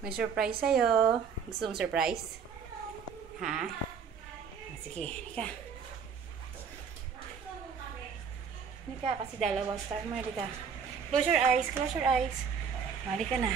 May surprise sa'yo. Gusto mong surprise? Ha? Sige, halika. Halika, kasi dalawa star mo. Halika. Close your eyes, close your eyes. Halika na.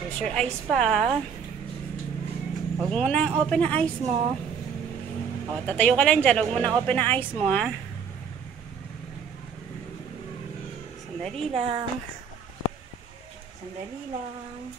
Close your eyes pa. Huwag mo na open ang eyes mo. O, tatayo ka lang dyan. Huwag mo na open ang eyes mo, ha. Sandali lang. Sandali lang.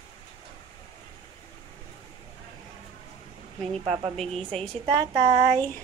May nipapabigay sa'yo si tatay.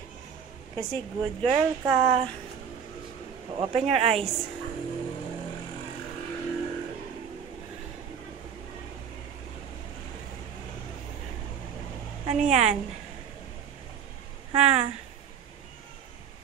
Kasi good girl ka. Open your eyes. Ano yan? Ha?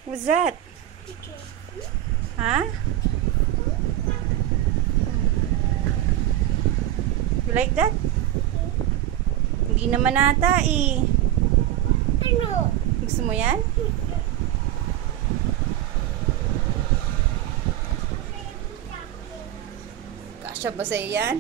What's that? Ha? You like that? Hindi naman ata eh. Ano? Gusto mo yan? Kasya ba sa'yo yan?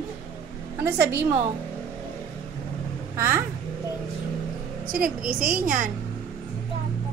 Ano sabi mo? Ha? Sino nagbigay sa'yo yan? Tata.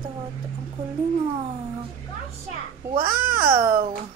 Toto, ang kuling ah. Kasha. Wow!